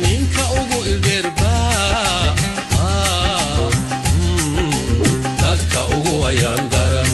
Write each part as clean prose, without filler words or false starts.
ninka ugu ildeerba dadka ugu ayaan garan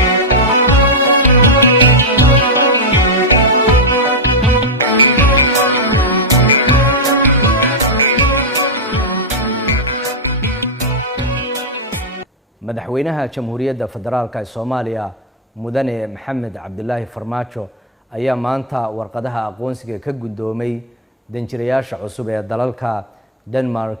madaxweynaha jamhuuriyadda federaalka Soomaaliya mudane Maxamed Cabdulaahi Farmaajo ayaa maanta warqadaha aqoonsiga ka gudoomay danjirayaasha cusub ee dalalka Denmark,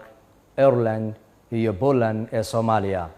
Ireland iyo Poland ee Soomaaliya.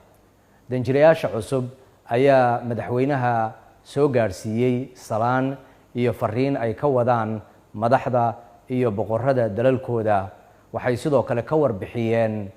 Danjirayaasha cusub ayaa madaxweynaha soo gaarsiiyay salaan iyo fariin ay ka wadaan madaxda iyo boqorada dalalkooda. Waxay sidoo kale ka warbixiyeen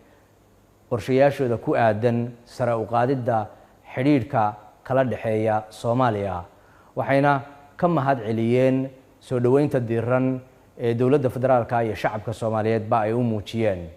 qorshayaashooda ku aadan sare u qaadida xiriirka kala dhaxeeya Soomaaliya. Waxayna ka mahad celiyeen soo dhaweynta diiran ee dawladda federaalka iyo shacabka Soomaaliyeed ba ay u muujiyeen.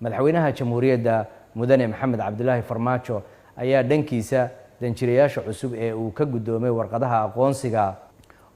Madaxweynaha jamhuuriyadda mudane Maxamed Cabdulaahi Farmaajo ayaa dhankiisa danjirayaasha cusub ee uu ka gudoomay warqadaha aqoonsiga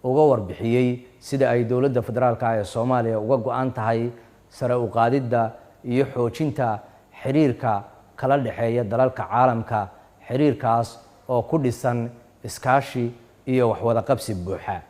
uga warbixiyay sida ay dawladda federaalka ee Soomaaliya uga go'an tahay sare u qaadida iyo xoojinta xiriirka kala dhaxeeya dalalka caalamka, xiriirkaas oo ku dhisan iskaashi iyo wax wada qabsi buuxa.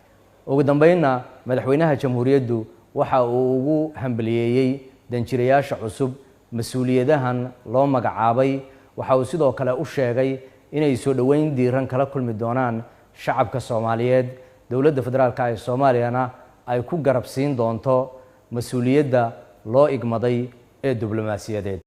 Ugu dambeynna madaxweynaha jamhuuriyaddu waxa uu ugu hambaliyeeyay danjirayaasha cusub mas'uuliyadahan loo magacaabay. Waxa uu sidoo kale u sheegay inay soo dhaweyn diiran kala kulmi doonaan shacabka Soomaaliyeed. Dawladda federaalka ee Soomaaliyana ay ku garab siin doonto mas'uuliyadda loo igmaday ee diblomaasiyadeed.